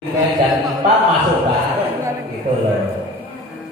dan IPA masuk bareng gitu loh.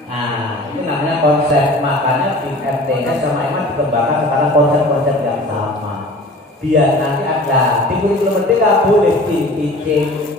Nah, itu namanya konsep. Makanya di MTS sama IPA dikembangkan sekarang konsep-konsep yang sama. Biar nanti ada di kurikulum merdeka boleh teaching.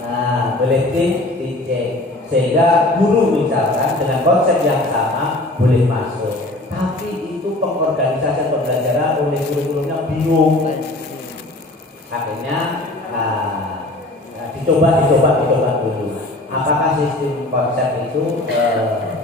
Nah, boleh teaching. Sehingga guru misalkan dengan konsep yang sama boleh masuk. Tapi itu pengorganisasian pembelajaran oleh kurikulumnya bingung. Akhirnya dicoba dulu. Apakah sistem konsep itu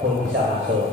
pun bisa masuk?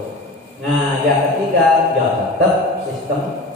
Nah, yang ketiga ya tetap sistem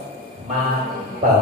mapel.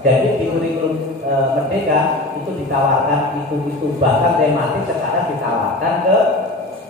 Jadi di kurikulum merdeka itu ditawarkan itu bahkan tematik sekarang ditawarkan ke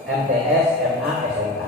MTS, MA, SMK.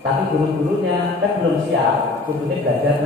Tapi guru-gurunya kan belum siap, gurunya belajar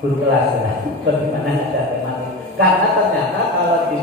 guru kelas. Bagaimana ada tematik? Karena ternyata kalau di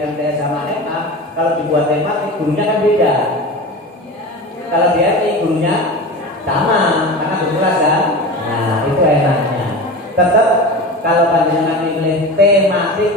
MTS sama MA, kalau dibuat tematik gurunya kan beda. Kalau di MI gurunya sama, karena guru kelas kan. Nah, itu enaknya. Tetap kalau panjenengan milih tematik,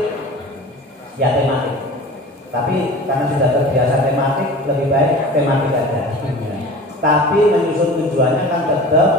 ya tematik. Tapi karena sudah terbiasa tematik, lebih baik tematik aja. Tapi menyusun tujuannya kan tetap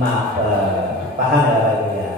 mapel. Paham ya Pak Ibu ya?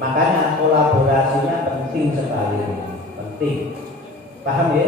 Makanya kolaborasinya penting sekali, penting. Paham ya?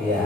Iya.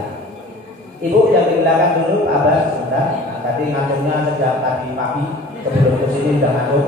Ibu yang di belakang dulu, Pak Abbas, sebentar. Nah, tadi ngaturnya sejak tadi pagi sebelum ke sini udah ngatur.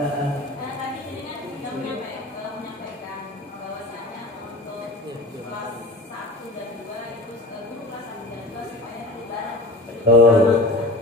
Tadi jenengan sudah menyampaikan bahwasanya untuk kelas 1 dan 2 itu guru kelas 1 dan 2 supaya nanti bareng. Betul.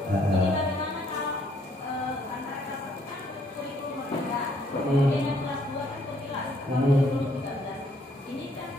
Jadi bagaimana kalau antara kelas 1 kan kurikulum merdeka, dengan kelas 2 kan kurikulum kurikulum 13. Ini kan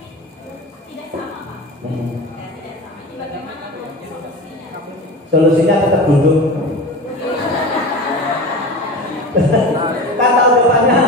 tidak sama Pak. Tidak sama. Ini bagaimana solusinya? Solusinya tetap duduk. Kan tahun depannya,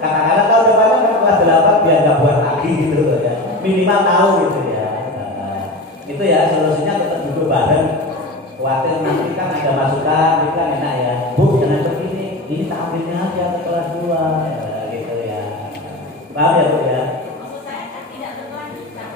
kadang-kadang tahun depannya kan kelas 8 biar nggak buat lagi gitu loh ya. Minimal tahu gitu ya. Itu ya solusinya tetap duduk bareng. Khawatir nanti kan ada masukan, itu kan enak ya. Bu jangan begini, ini tampilnya aja ke kelas 2 gitu ya. Paham ya Bu ya? Maksud saya kan tidak berkelanjutan.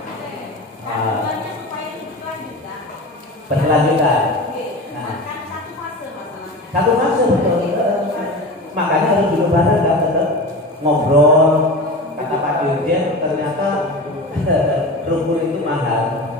Tujuannya supaya ini berkelanjutan. Berkelanjutan. Nah, kan satu fase masalahnya. Satu fase betul. Makanya harus duduk bareng kan, tetap ngobrol. Kata Pak Dirjen ternyata rukun itu mahal.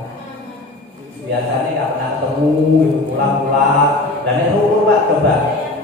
Biasanya nggak pernah ketemu, pulang-pulang. Dan itu rukun Pak, coba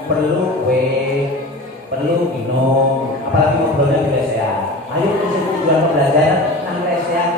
perlu perlu minum, apalagi ngobrolnya di lesehan. Ayo ke tujuan pembelajaran nang lesehan,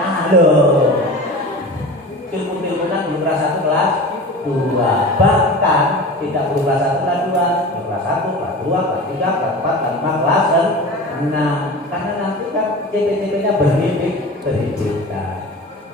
ilmu-ilmu kan belum kelas 1 kelas 2, bahkan tidak perlu kelas 1 kelas 2, kelas 1 kelas 2 kelas 3 kelas 4 kelas 5 kelas 6. Karena nanti kan CP-CP-nya berbeda.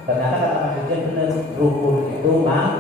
Ternyata kata Mas Dirjen benar, rukun itu mahal.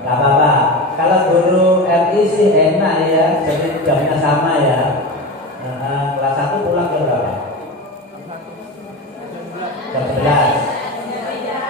Gak apa-apa. Kalau guru RI sih enak ya, jadi jamnya sama ya. Kelas 1 pulang jam berapa? Jam 11,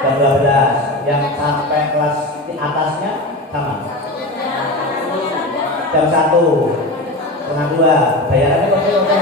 jam 12. Yang sampai kelas di atasnya sama. Jam 1, setengah 2. Bayarannya berapa?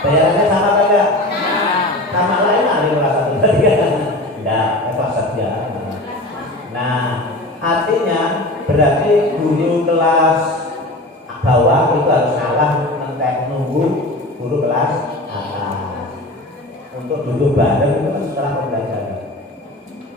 Bayarannya sama apa enggak? Sama lain ada kelas 1 3. Enggak, kelas 1 ya. Nah, artinya berarti guru kelas bawah itu harus kalah nunggu guru kelas atas. Untuk duduk bareng itu kan setelah pembelajaran.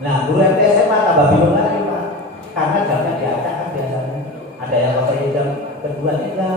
Nah, guru MT SMA tambah bingung lagi Pak, karena jamnya diacak kan biasanya. Ada yang kosong di jam kedua 3,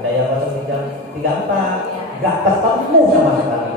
ada yang kosong di jam 3-4, nggak ketemu sama sekali.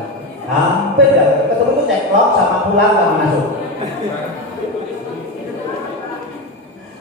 Hampir ya, ketemu itu ceklok sama pulang sama masuk.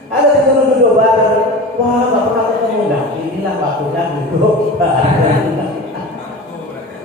Ada duduk bareng, wah nggak pernah ketemu. Nah inilah waktunya duduk bareng.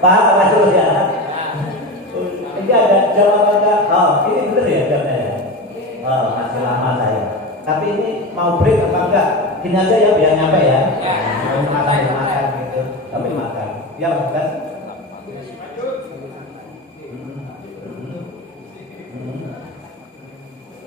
Pak, langsung ya. Ini ada jawabannya. Oh, ini bener ya jawabnya ya. Oh, masih lama saya. Tapi ini mau break apa enggak? Gini aja ya biar nyampe ya. Mau makan gitu. Tapi makan. Ya bukan?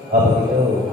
Oh begitu.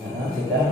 Nah, sudah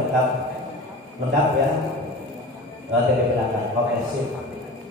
lengkap ya. Dari belakang. Oke sip.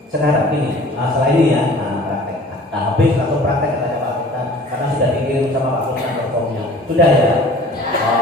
Sekarang ini, setelah ini ya, praktek. Nah, habis langsung praktek katanya Pak Sultan, karena sudah dikirim sama Pak Sultan performnya. Sudah ya?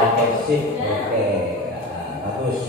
Oke, sip. Oke, bagus,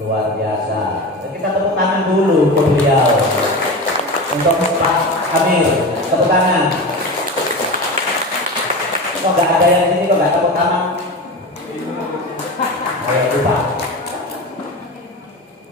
luar biasa. Jadi kita tepuk tangan dulu untuk beliau. Untuk Pak Kamil, tepuk tangan. Kok nggak ada yang sini, kok nggak tepuk tangan? Ayo lupa.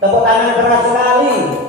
Tepuk tangan keras sekali.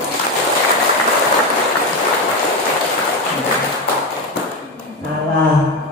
Salah.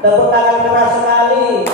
Tepuk tangan keras sekali.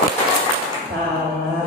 Salah.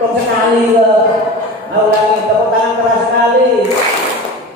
Kok sekali ke? Mau lagi tepuk tangan keras sekali.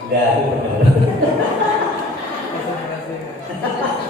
Enggak, itu benar.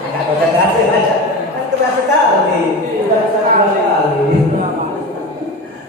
Enggak konsentrasi aja. Kan keras sekali. Keras sekali.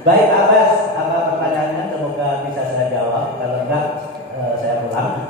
Baik, Abbas, apa pertanyaannya? Semoga bisa saya jawab. Kalau enggak, saya pulang.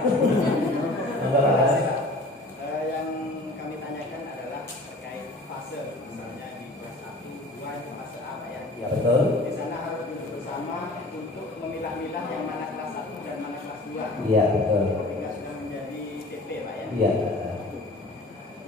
Yang kami tanyakan adalah terkait fase, misalnya di kelas 1, 2 itu fase apa ya? Ya betul. Di sana harus duduk bersama untuk memilah-milah yang mana kelas 1 dan mana kelas 2. Iya betul. Sehingga sudah menjadi TP Pak ya. Iya.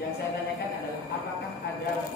Yang saya tanyakan adalah apakah ada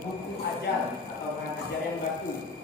buku ajar atau bahan ajar yang baku?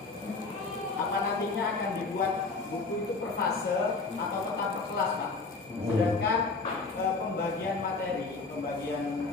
Apa nantinya akan dibuat buku itu per fase atau tetap per kelas Pak? Sedangkan pembagian materi, pembagian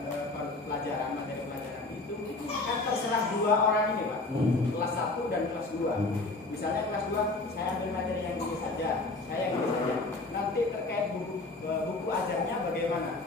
pelajaran, materi pelajaran itu kan terserah dua orang ini Pak, kelas 1 dan kelas 2. Misalnya kelas 2 saya ambil materi yang ini saja, saya yang ini saja. Nanti terkait buku ajarnya bagaimana?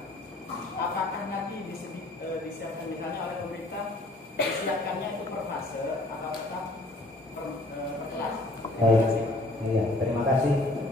Apakah nanti disiapkan misalnya oleh pemerintah, disiapkannya itu per fase atau tetap per kelas? Baik. Iya, terima kasih.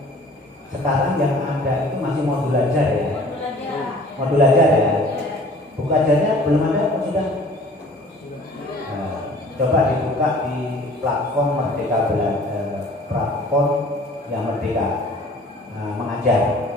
Sekarang yang ada itu masih modul ajar ya. Modul ajar ya. Buku ajarnya belum ada atau sudah? Nah, coba dibuka di platform Merdeka Belajar, platform yang Merdeka mengajar.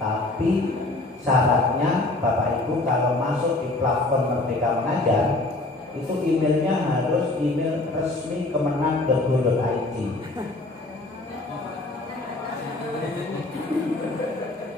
Tapi syaratnya Bapak Ibu kalau masuk di platform Merdeka Mengajar itu emailnya harus email resmi kemenang.go.id.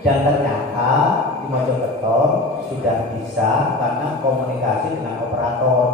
Dan ternyata di Mojokerto sudah bisa karena komunikasi dengan operator.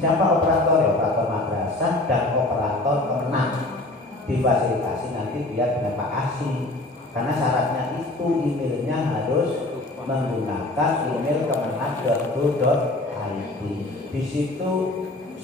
Siapa operator? Ya, operator madrasah dan operator kemenang. Difasilitasi nanti dia dengan Pak Asi. Karena syaratnya itu emailnya harus menggunakan email kemenang.go.id. Di situ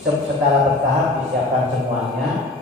secara bertahap disiapkan semuanya.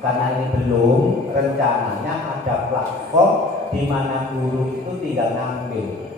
Karena ini belum, rencananya ada platform di mana guru itu tinggal ngambil.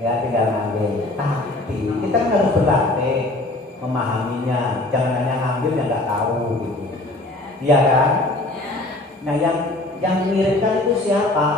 Ya, tinggal ngambil. Tapi kita kan harus berlatih memahaminya. Jangan hanya ngambil yang nggak tahu gitu. Iya kan? Nah, yang mengirimkan itu siapa?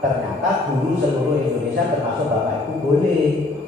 Ternyata guru seluruh Indonesia termasuk Bapak Ibu boleh.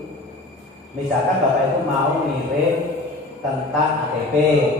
Misalkan Bapak Ibu mau ngirim tentang ATP,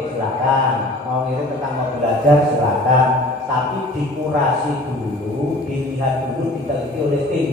silakan. Mau ngirim tentang mau belajar, silakan. Tapi dikurasi dulu, dilihat dulu, diteliti oleh tim.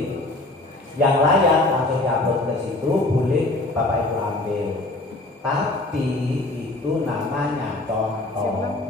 Yang layak langsung diupload ke situ, boleh Bapak Ibu ambil. Tapi itu namanya contoh.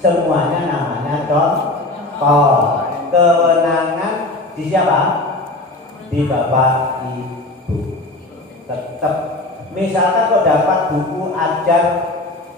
Semuanya namanya contoh. Kewenangan di siapa? Di Bapak Ibu. Tetap misalkan kok dapat buku ajar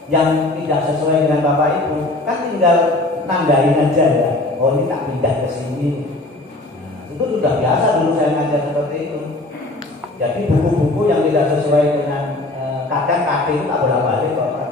yang tidak sesuai dengan Bapak Ibu, kan tinggal nandain aja ya. Oh, ini tak pindah ke sini. Nah, itu sudah biasa dulu saya ngajar seperti itu. Jadi buku-buku yang tidak sesuai dengan kadang itu tak bolak-balik kok.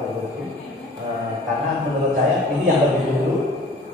Karena menurut saya ini yang lebih dulu,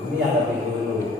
ini yang lebih dulu.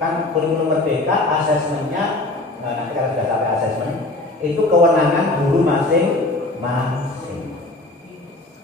Kan kurikulum Merdeka asesmennya, nanti kalau sudah sampai asesmen itu kewenangan guru masing-masing.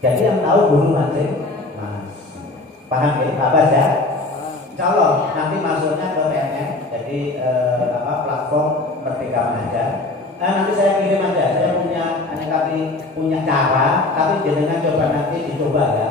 Jadi yang tahu guru masing-masing. Paham ya, Abbas ya? Insya nanti masuknya ke PNM, jadi platform Merdeka Mengajar. Nanti saya kirim aja, saya punya cara, tapi jangan coba nanti dicoba ya.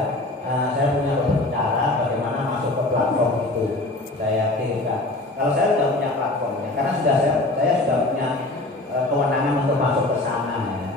Saya punya cara bagaimana masuk ke platform itu. Saya kirimkan. Kalau saya sudah punya platformnya, karena saya sudah punya kewenangan untuk masuk ke sana ya.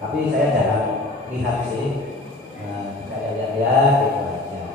Tapi saya jarang lihat sih. Saya lihat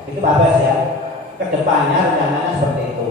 Itu Pak Bas ya. Kedepannya rencananya seperti itu.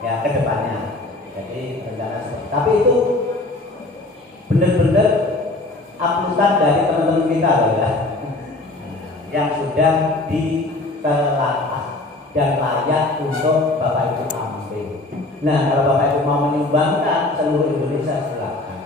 Ya, kedepannya. Jadi rencana seperti itu. Tapi itu benar-benar uploadan dari teman-teman kita loh ya. Yang sudah ditelaah dan layak untuk Bapak Ibu ambil. Nah, kalau Bapak Ibu mau menyumbangkan seluruh Indonesia silakan.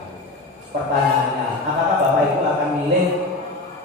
Pertanyaannya, apakah Bapak Ibu akan milih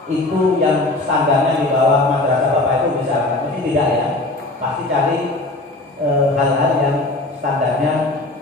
itu yang standarnya di bawah madrasah Bapak Ibu misalkan? Mesti tidak ya. Pasti cari hal-hal yang standarnya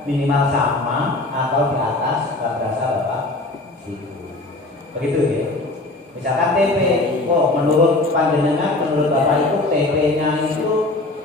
minimal sama atau di atas madrasah Bapak Ibu. Begitu ya. Misalkan TP, menurut panjenengan, menurut Bapak Ibu TP-nya itu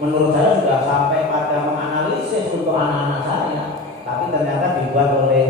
menurut saya sudah sampai pada menganalisis untuk anak-anak saya, tapi ternyata dibuat oleh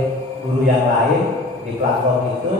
guru yang lain di platform itu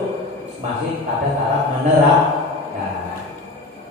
masih ada taraf menerapkan.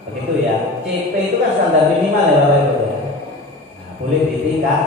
Begitu ya. CP itu kan standar minimal ya Bapak Ibu ya. Nah, boleh ditingkat.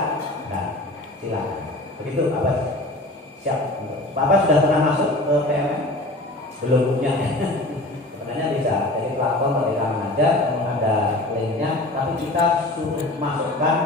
Nah, silakan. Begitu Bapak. Siap. Bapak sudah pernah masuk ke PMM? Belum punya. Sebenarnya bisa. Jadi platform mereka aja, ada linknya, tapi kita suruh masukkan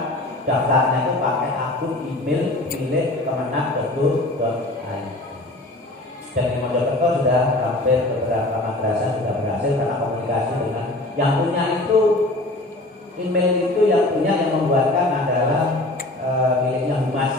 daftarnya itu pakai akun email milik kemenak.go.id. Dan di Mojokerto sudah hampir beberapa madrasah sudah berhasil karena komunikasi dengan yang punya itu, email itu yang punya yang membuatkan adalah miliknya Humas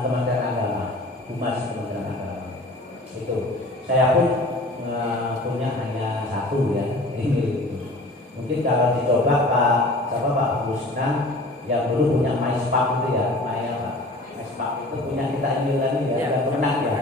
Kementerian Agama, Humas Kementerian Agama. Itu saya pun punya hanya satu ya email. Mungkin kalau dicoba Pak Busnan yang dulu punya MySpark itu ya, MySpark itu punya kita email lagi ya, yang Kemenak ya.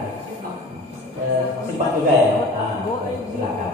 Simpak juga ya. Silakan.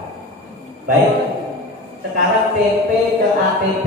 Baik. Sekarang TP ke ATP.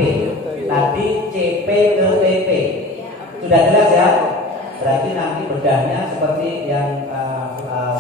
Tadi CP ke TP. Sudah jelas ya? Berarti nanti bedahnya seperti yang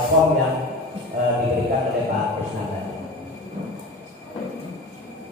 form yang diberikan oleh Pak Busnan tadi.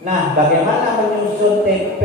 Nah, bagaimana menyusun TP,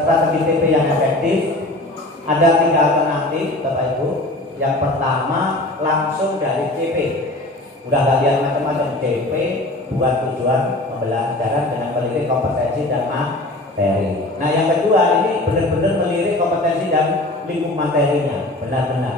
strategi TP yang efektif? Ada 3 alternatif, Bapak Ibu. Yang pertama, langsung dari CP. Udah gak lihat macam-macam CP buat tujuan pembelajaran dengan melirik kompetensi dan materi. Nah, yang kedua ini benar-benar melirik kompetensi dan lingkup materinya, benar-benar.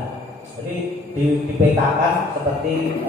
Jadi dipetakan seperti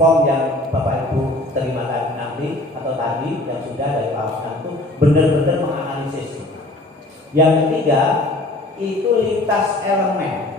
form yang Bapak Ibu terima nanti atau tadi yang sudah dari Pak Busnan itu benar-benar menganalisis. Yang ketiga itu lintas elemen.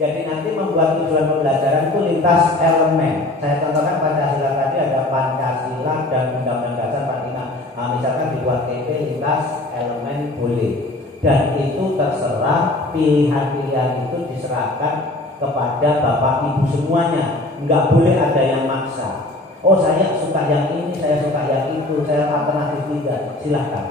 Jadi nanti membuat tujuan pembelajaran itu lintas elemen. Saya contohkan Pancasila tadi ada Pancasila dan Undang-Undang Dasar 45. Nah, misalkan dibuat TP lintas elemen boleh. Dan itu terserah, pilihan-pilihan itu diserahkan kepada Bapak Ibu semuanya. Enggak boleh ada yang maksa. Oh, saya suka yang ini, saya suka yang itu, saya alternatif 3. Silakan.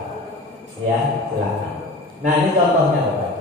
Ya, silakan. Nah, ini contohnya Bapak.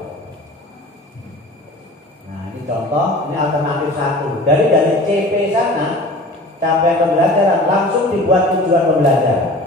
Nah, ini contoh, ini alternatif 1. Dari CP sana capaian pembelajaran langsung dibuat tujuan pembelajaran.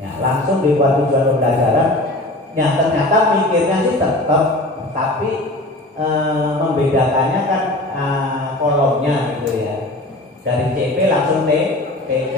Ya, langsung dibuat tujuan pembelajaran. Ya, ternyata mikirnya sih tetap, tapi membedakannya kan kolomnya gitu ya. Dari CP langsung TP.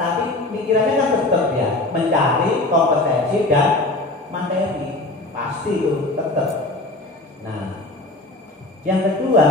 Tapi pikirannya kan tetap ya, mencari kompetensi dan materi. Pasti itu tetap. Nah, yang kedua,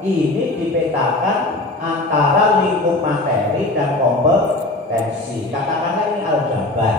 ini dipetakan antara lingkup materi dan kompetensi. Katakanlah ini aljabar.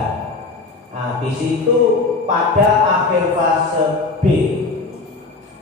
Nah, di situ pada akhir fase B.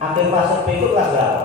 Akhir fase B itu kelas berapa?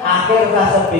Akhir fase B.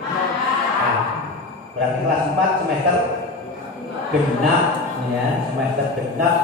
Nah, berarti kelas 4 semester genap ya, semester genap.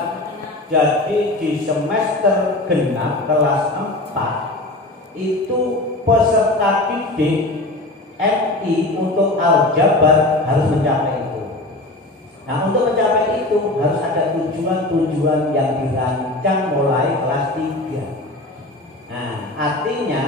Jadi di semester genap kelas 4 itu peserta didik MI untuk aljabar harus mencapai itu. Nah, untuk mencapai itu harus ada tujuan-tujuan yang dirancang mulai kelas 3. Nah, artinya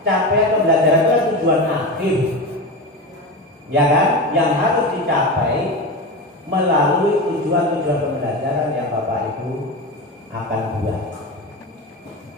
capaian pembelajaran itu tujuan akhir, ya kan? Yang harus dicapai melalui tujuan-tujuan pembelajaran yang Bapak Ibu akan buat.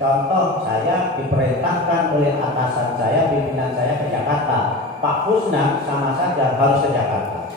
Contoh, saya diperintahkan oleh atasan saya, pimpinan saya ke Jakarta. Pak Kusnam sama saja harus ke Jakarta.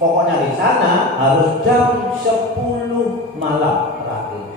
Pokoknya di sana harus jam 10 malam terakhir.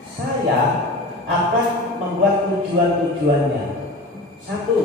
Saya akan membuat tujuan-tujuannya. Satu,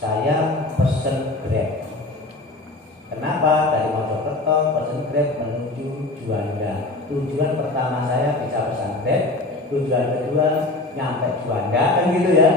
saya pesen Grab. Kenapa? Dari Mojokerto pesen Grab menuju Juanda. Tujuan pertama saya bisa pesan Grab, tujuan kedua nyampe Juanda, kan gitu ya.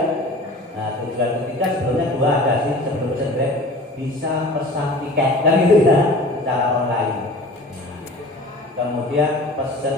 Nah, tujuan ketiga sebelumnya dua ada sih, sebelum pesen Grab bisa pesan tiket, kan gitu ya, secara online. Nah, kemudian pesen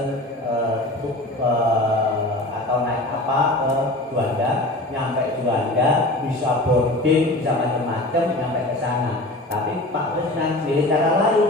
atau naik apa ke Juanda, nyampe Juanda bisa boarding, bisa macam-macam nyampe ke sana. Tapi Pak Presiden milih cara lain.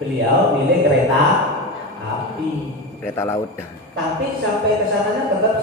Beliau milih kereta api, kereta laut. tapi sampai ke sananya tetap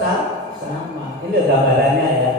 sama. Ini gambarannya ya.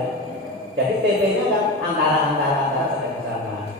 Jadi TP-nya kan antara sampai ke sana.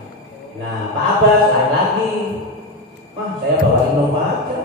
Nah, Pak Abbas lain lagi. Wah, saya bawa Innova aja.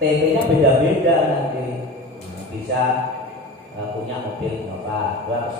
TP-nya beda-beda nanti. Bisa punya mobil Innova, dua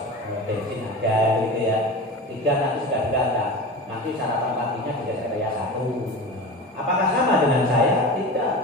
bensin ada gitu ya. Tiga nanti sudah ada. Nanti sarapan paginya bisa saya bayar satu. Apakah sama dengan saya? Tidak.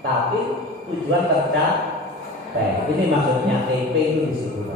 Tapi tujuan tercapai. Ini maksudnya TP itu disebut.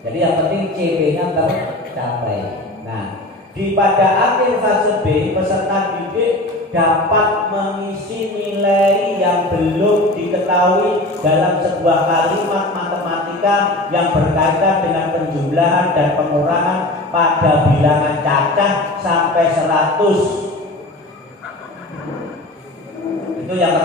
Jadi yang penting CP-nya tercapai. Nah, pada akhir fase B, peserta didik dapat mengisi nilai yang belum diketahui dalam sebuah kalimat matematika yang berkaitan dengan penjumlahan dan pengurangan pada bilangan cacah sampai 100. Itu yang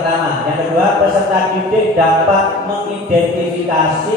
pertama. Yang kedua, peserta didik dapat mengidentifikasi,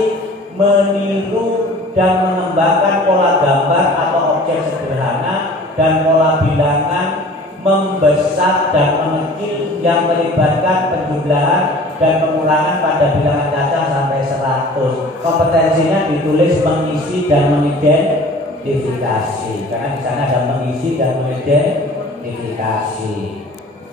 meniru dan mengembangkan pola gambar atau objek sederhana dan pola bilangan membesar dan mengecil yang melibatkan penjumlahan dan pengurangan pada bilangan cacah sampai 100. Kompetensinya ditulis mengisi dan mengidentifikasi, karena di sana ada mengisi dan mengidentifikasi.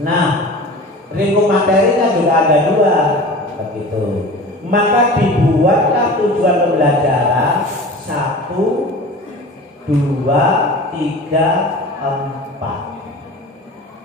Nah, lingkup materinya juga ada dua, begitu. Maka dibuatlah tujuan pembelajaran 1, 2, 3, 4.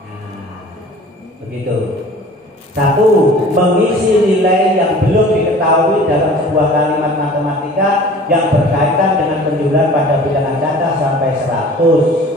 Nah, begitu. 1. Mengisi nilai yang belum diketahui dalam sebuah kalimat matematika yang berkaitan dengan penjumlahan pada bilangan cacah sampai 100.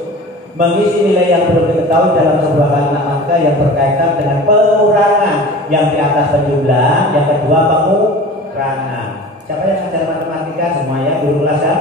Mengisi nilai yang belum diketahui dalam sebuah kalimat matematika yang berkaitan dengan pengurangan yang di atas penjumlahan. Yang kedua, pengurangan. Siapa yang ngajar matematika? Semua ya, guru kelas ya?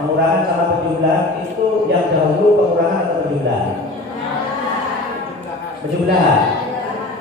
Pengurangan sama penjumlahan itu yang dahulu pengurangan atau penjumlahan? Penjumlahan.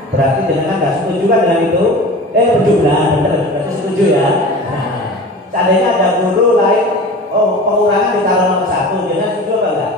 Berarti dengan nggak setuju kan dengan itu? Penjumlahan, benar. Berarti setuju ya? Nah, seandainya ada guru lain, pengurangan ditaruh nomor 1, jangan setuju apa enggak?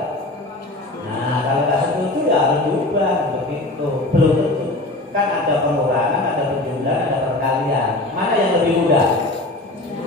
Nah, kalau nggak setuju ya harus diubah begitu. Belum tentu. Kan ada pengurangan, ada penjumlahan, ada perkalian. Mana yang lebih mudah?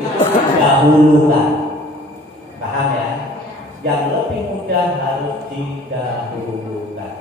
Itu didahulukan. Paham ya? Yang lebih mudah harus didahulukan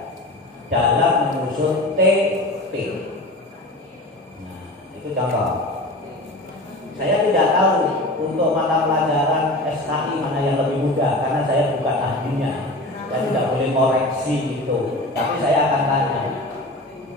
dalam menyusun TP. Nah, itu contoh. Saya tidak tahu untuk mata pelajaran SKI mana yang lebih mudah karena saya bukan ahlinya. Saya tidak boleh koreksi gitu. Tapi saya akan tanya,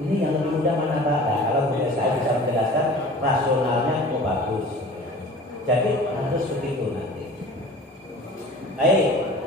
ini yang lebih mudah mana Pak? Nah, kalau boleh saya bisa menjelaskan rasionalnya itu bagus. Jadi harus begitu nanti. Baik.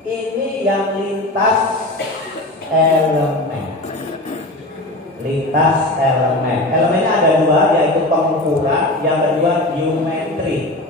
Ini yang lintas elemen. Lintas elemen. Elemennya ada dua, yaitu pengukuran, yang kedua geometri.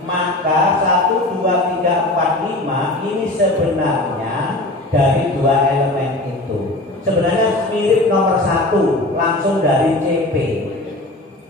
Maka 1, 2, 3, 4, 5 ini sebenarnya dari dua elemen itu. Sebenarnya mirip nomor 1 langsung dari CP,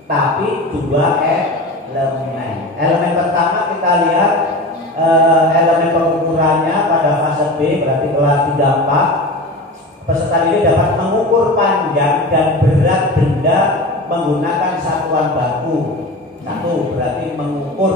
tapi dua elemen. Elemen pertama kita lihat elemen pengukurannya pada fase B, berarti kelas 3-4. Peserta didik dapat mengukur panjang dan berat benda menggunakan satuan baku. 1 berarti mengukur.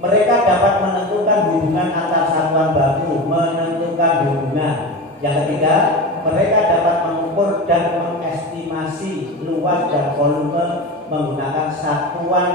Mereka dapat menentukan hubungan antar satuan baku, menentukan hubungan. Yang ketiga, mereka dapat mengukur dan mengestimasi luas dan volume menggunakan satuan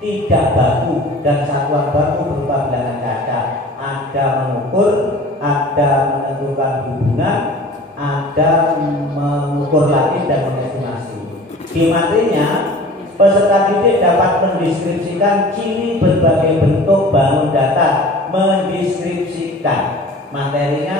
tidak baku dan satuan baku berupa bilangan kaca. Ada mengukur, ada menentukan hubungan, ada mengukur lagi dan mengestimasi. Di materinya, peserta didik dapat mendeskripsikan ciri berbagai bentuk bangun data. Mendeskripsikan materinya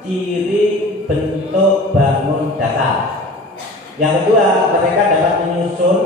ciri bentuk bangun data. Yang kedua, mereka dapat menyusun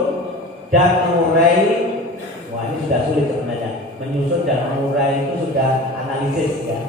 dan mengurai. Wah, ini sudah sulit sebenarnya. Menyusun dan mengurai itu sudah analisis ya,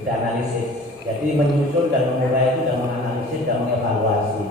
sudah analisis. Jadi menyusun dan mengurai itu sudah menganalisis dan mengevaluasi.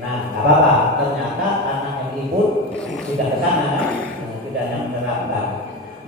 Nah, apa-apa. Ternyata anak yang pun sudah ke sana, tidak hanya menerapkan.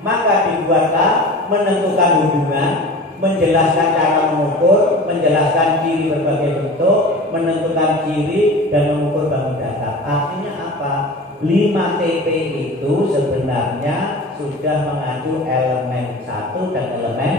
Maka dibuatlah menentukan hubungan, menjelaskan cara mengukur, menjelaskan ciri berbagai bentuk, menentukan ciri dan mengukur bangun data. Artinya apa? 5 TP itu sebenarnya sudah mengacu elemen 1 dan elemen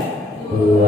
2.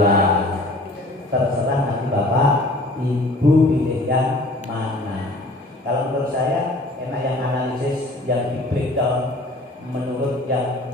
Terserah nanti Bapak Ibu pilih yang mana. Kalau menurut saya enak yang analisis yang di breakdown menurut yang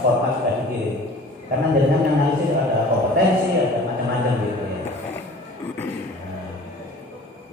format sudah dikirim. Karena dengan yang analisis ada kompetensi, ada macam-macam gitu ya. Nah,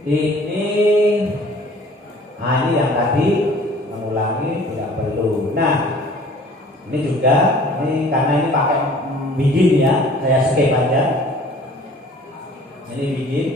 ini yang tadi mengulangi tidak perlu. Nah, ini juga karena ini pakai bidin ya, saya skip aja. Ini bidin,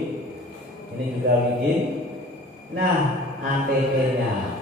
ini juga bidin. Nah, ATP-nya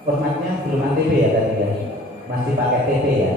formatnya belum ATP ya tadi ya, masih pakai TP ya.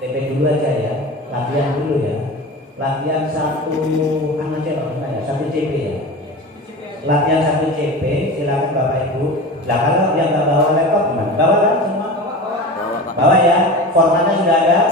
TP dulu aja ya, latihan dulu ya. Latihan 1 CP ya. Latihan 1 CP, silakan Bapak Ibu. Nah kalau yang nggak bawa laptop gimana? Bawa kan semua? Bawa ya. Formatnya sudah ada.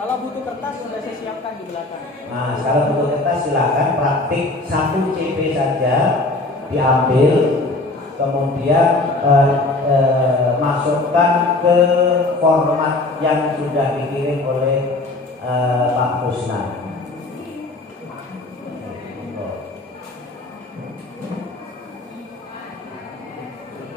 Kalau butuh kertas sudah saya siapkan di belakang. Nah, kalau butuh kertas silakan praktik 1 CP saja diambil, kemudian masukkan ke format yang sudah dikirim oleh Pak Musna.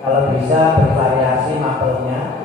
Kalau bisa bervariasi mapelnya.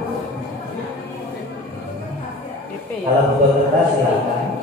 Kalau butuh kertas silakan.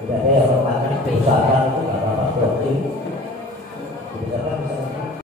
Tidak ada yang formatnya perusahaan itu nggak apa-apa, blocking. Bisa